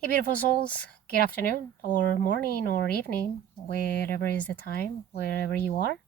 Hey, beautiful souls. Good afternoon, or morning, or evening, wherever is the time, wherever you are.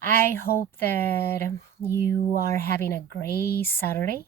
I hope that you are having a great Saturday,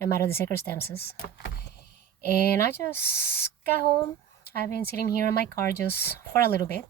no matter the circumstances. And I just got home. I've been sitting here in my car just for a little bit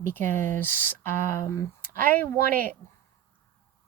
because I wanted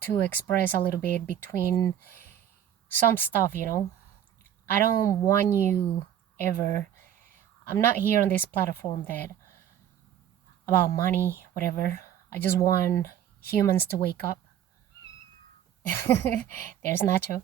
to express a little bit between some stuff. I don't want you ever. I'm not here on this platform that about money, whatever. I just want humans to wake up. There's Nacho.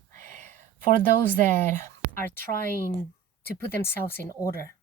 For those that are trying to put themselves in order,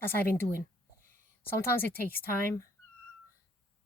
as I've been doing. Sometimes it takes time.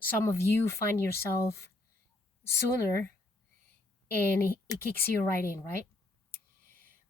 Some of you find yourself sooner and it kicks you right in, right?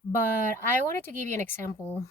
But I wanted to give you an example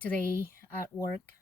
today at work.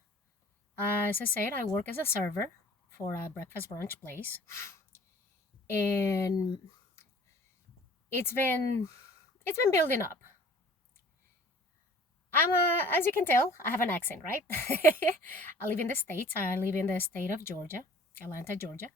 As I said, I work as a server for a breakfast brunch place. And it's been it's been building up. As you can tell, I have an accent, right? I live in the States. I live in the state of Georgia, Atlanta, Georgia.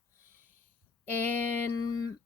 And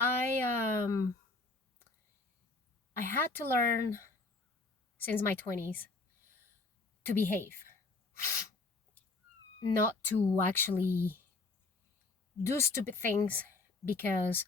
I, um, I had to learn since my 20s to behave, not to actually do stupid things because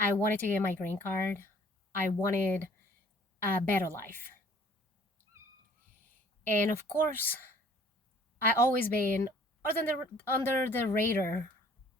I wanted to get my green card. I wanted a better life. And of course, I always been under the radar,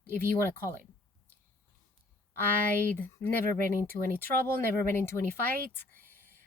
if you want to call it. I'd never been into any trouble, never been into any fights.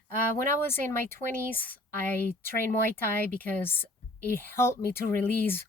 When I was in my 20s, I trained Muay Thai because it helped me to release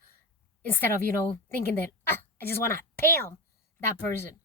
instead of, thinking that I just want to bam that person.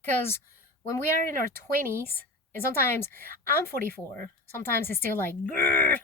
Because when we are in our 20s, and sometimes I'm 44, sometimes it's still like, grrr,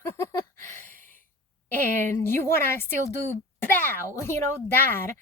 and you want to still do bow, that.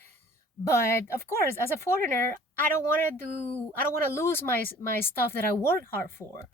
But of course, as a foreigner, I don't want to lose my stuff that I work hard for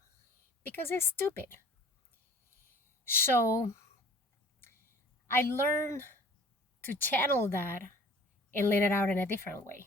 because it's stupid. So I learned to channel that and let it out in a different way.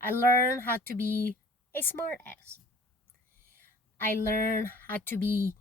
I learned how to be a smart ass. I learned how to be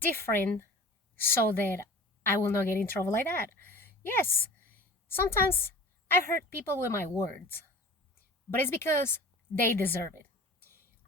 different so that I will not get in trouble like that. Yes, sometimes I hurt people with my words, but it's because they deserve it.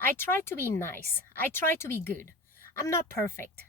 I try to be nice. I try to be good. I'm not perfect.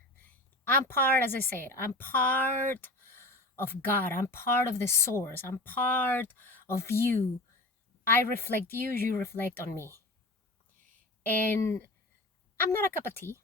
I'm part, as I said, I'm part of God. I'm part of the source. I'm part of you. I reflect you, you reflect on me. And I'm not a cup of tea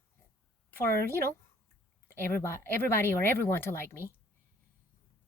for, everybody or everyone to like me.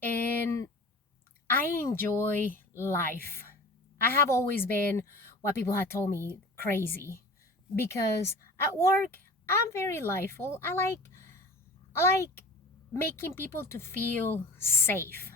And I enjoy life. I have always been what people had told me crazy because at work I'm very liveful. I like making people to feel safe.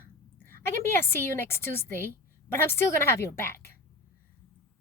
I can be a see you next Tuesday, but I'm still gonna have your back.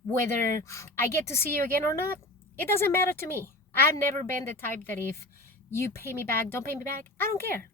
Whether I get to see you again or not, it doesn't matter to me. I've never been the type that if you pay me back, don't pay me back, I don't care.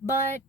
But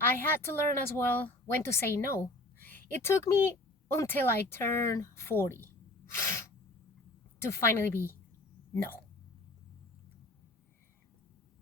I had to learn as well when to say no. It took me until I turned 40 to finally be no.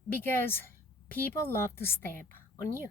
Because people love to step on you.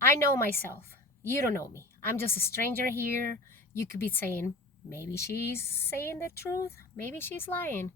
I know myself. You don't know me. I'm just a stranger here. You could be saying, maybe she's saying the truth. Maybe she's lying.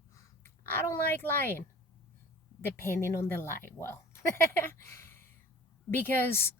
I don't like lying, depending on the lie. Well, because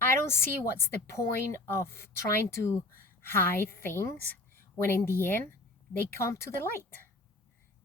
I don't see what's the point of trying to hide things when in the end they come to the light.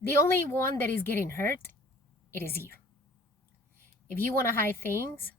The only one that is getting hurt, it is you. If you want to hide things,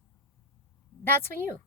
that's on you.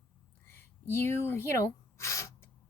You,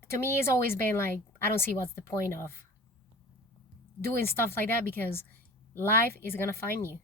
to me, it's always been like, I don't see what's the point of doing stuff like that because life is going to find you.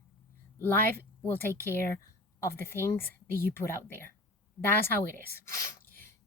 Life will take care of the things that you put out there. That's how it is.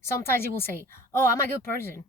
Sometimes you will say, "Oh, I'm a good person."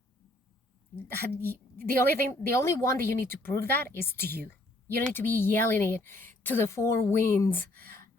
The only one that you need to prove that is to you. You don't need to be yelling it to the four winds.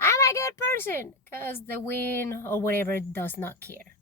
I'm a good person because the win or whatever does not care.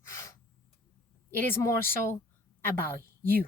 It is more so about you.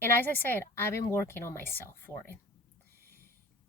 And as I said, I've been working on myself for it.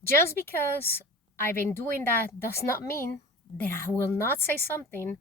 Just because I've been doing that does not mean that I will not say something,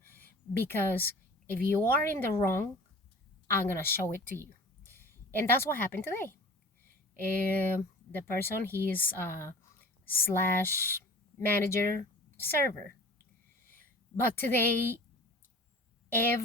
because if you are in the wrong, I'm going to show it to you. And that's what happened today. The person, he's slash manager server. But today, I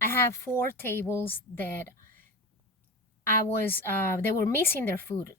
have 4 tables that they were missing their food.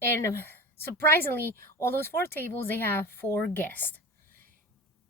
And surprisingly, all those 4 tables, they have 4 guests.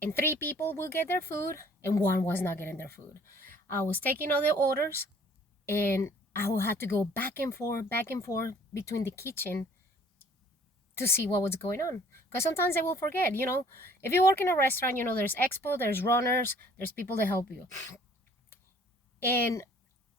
And 3 people will get their food, and 1 was not getting their food. I was taking all the orders, and I will have to go back and forth between the kitchen to see what was going on. Because sometimes I will forget, if you work in a restaurant, there's expo, there's runners, there's people that help you. And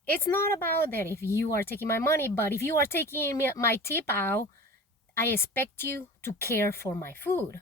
it's not about that if you are taking my money, but if you are taking my tip out, I expect you to care for my food.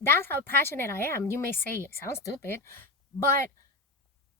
That's how passionate I am. You may say it sounds stupid, but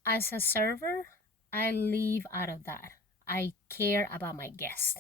as a server, I live out of that. I care about my guests.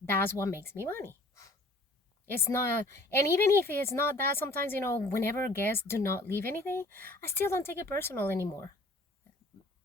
That's what makes me money. It's not, and even if it's not that, sometimes, whenever guests do not leave anything, I still don't take it personal anymore.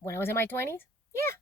When I was in my 20s, yeah.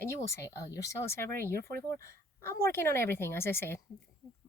And you will say, oh, you're still a server and you're 44? I'm working on everything, as I said.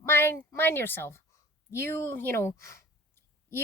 Mind yourself. You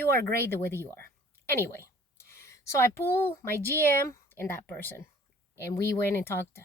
are great the way that you are. Anyway, so I pull my GM and that person, and we went and talked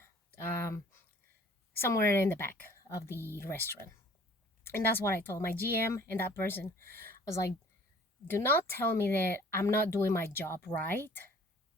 somewhere in the back of the restaurant. And that's what I told my GM and that person. I was like, do not tell me that I'm not doing my job right,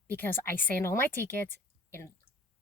because I sent all my tickets, and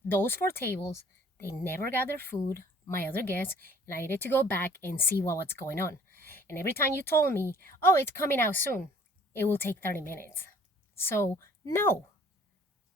those 4 tables, they never got their food, my other guests, and I needed to go back and see what's going on. And every time you told me, oh, it's coming out soon, it will take 30 minutes. So, no,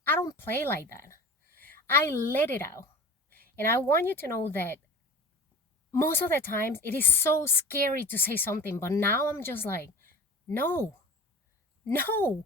I don't play like that. I let it out. And I want you to know that most of the times it is so scary to say something, but now I'm just like, no, no,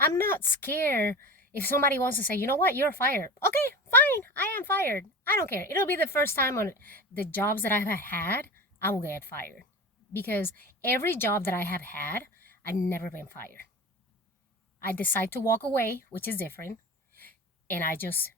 I'm not scared. If somebody wants to say, you know what, you're fired. Okay, fine, I am fired. I don't care. It'll be the first time on the jobs that I've had, I will get fired. Because every job that I have had, I've never been fired. I decide to walk away, which is different. And I just,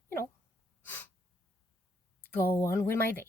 go on with my day.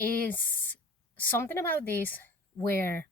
Is something about this where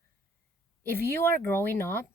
if you are growing up,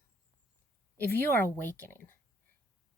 if you are awakening,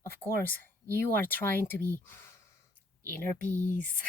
of course, you are trying to be inner peace.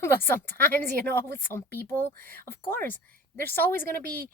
But sometimes, with some people, of course, there's always going to be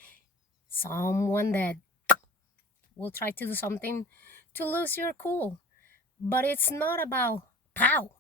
someone that will try to do something to lose your cool. But it's not about pow.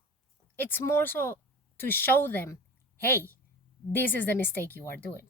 It's more so to show them, hey, this is the mistake you are doing.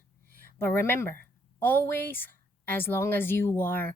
But remember, always, as long as you are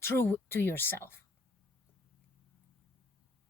true to yourself.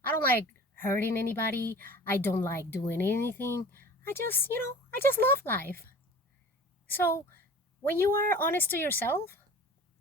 I don't like hurting anybody. I don't like doing anything. I just love life. So when you are honest to yourself,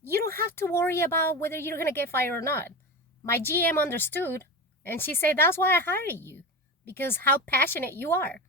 you don't have to worry about whether you're going to get fired or not. My GM understood, and she said, that's why I hired you, because how passionate you are.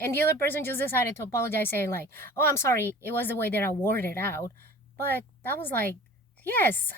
And the other person just decided to apologize, saying like, oh, I'm sorry, it was the way that I worded it out. But that was like, yes,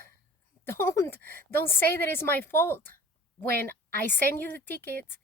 don't say that it's my fault when I send you the tickets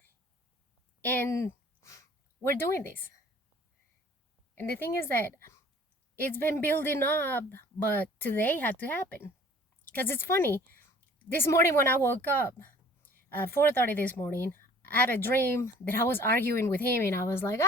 and we're doing this. And the thing is that it's been building up, but today had to happen. Because it's funny, this morning when I woke up at 4:30 this morning, I had a dream that I was arguing with him, and I was like,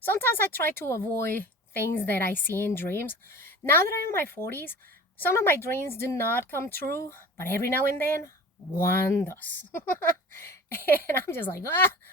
sometimes I try to avoid things that I see in dreams. Now that I'm in my 40s, some of my dreams do not come true, but every now and then, one does. And I'm just like,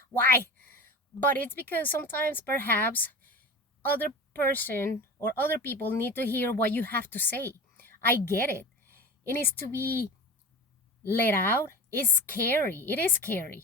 why? But it's because sometimes perhaps other person or other people need to hear what you have to say. I get it. It needs to be let out. It's scary. It is scary.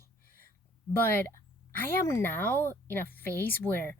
But I am now in a phase where,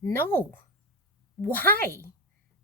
no, why?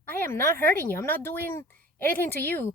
I am not hurting you. I'm not doing anything to you.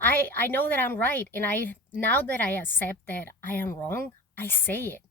I know that I'm right, and I now that I accept that I am wrong, I say it.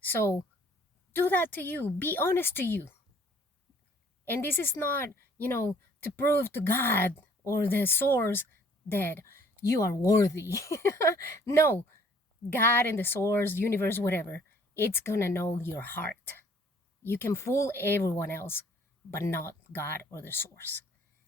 So do that to you. Be honest to you. And this is not, to prove to God or the source that you are worthy. No, God and the source, universe, whatever, it's gonna know your heart. You can fool everyone else, but not God or the source.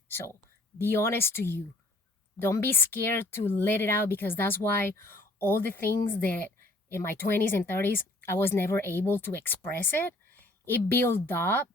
So be honest to you. Don't be scared to let it out, because that's why all the things that in my 20s and 30s I was never able to express it. It built up.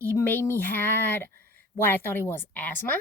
It made me had what I thought it was asthma.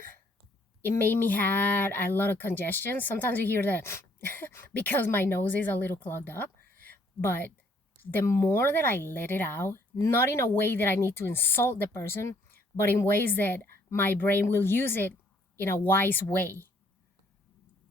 It made me had a lot of congestion. Sometimes you hear that because my nose is a little clogged up. But the more that I let it out, not in a way that I need to insult the person, but in ways that my brain will use it in a wise way.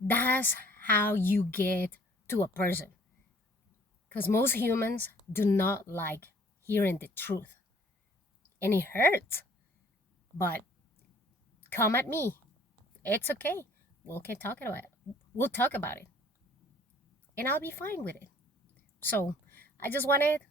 That's how you get to a person. Because most humans do not like hearing the truth. And it hurts. But come at me. It's okay. We'll keep talking about it. We'll talk about it. And I'll be fine with it. So I just wanted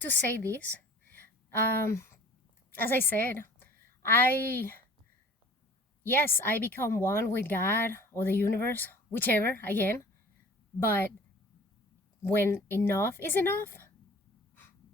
to say this. Um, as I said, I, yes, I become one with God or the universe, whichever, again. But when enough is enough,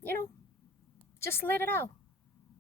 you know, just let it out.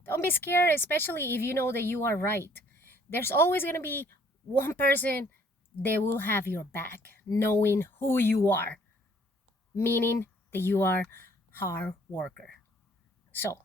Don't be scared, especially if you know that you are right. There's always going to be one person that will have your back, knowing who you are, meaning that you are hard worker. So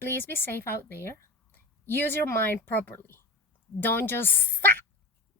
please be safe out there. Use your mind properly. Don't just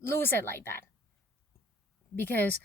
lose it like that. Because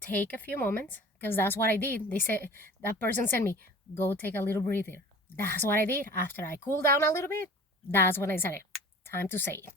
take a few moments, because that's what I did. They said, that person sent me, go take a little breather. That's what I did. After I cooled down a little bit, that's when I said it. Time to say it.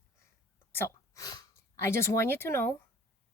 So I just want you to know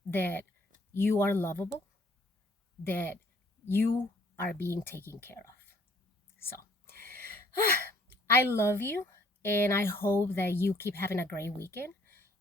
that you are lovable, that you are being taken care of. So I love you, and I hope that you keep having a great weekend.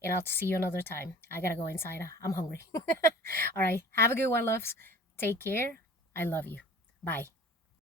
And I'll see you another time. I gotta go inside. I'm hungry. All right. Have a good one, loves. Take care. I love you. Bye.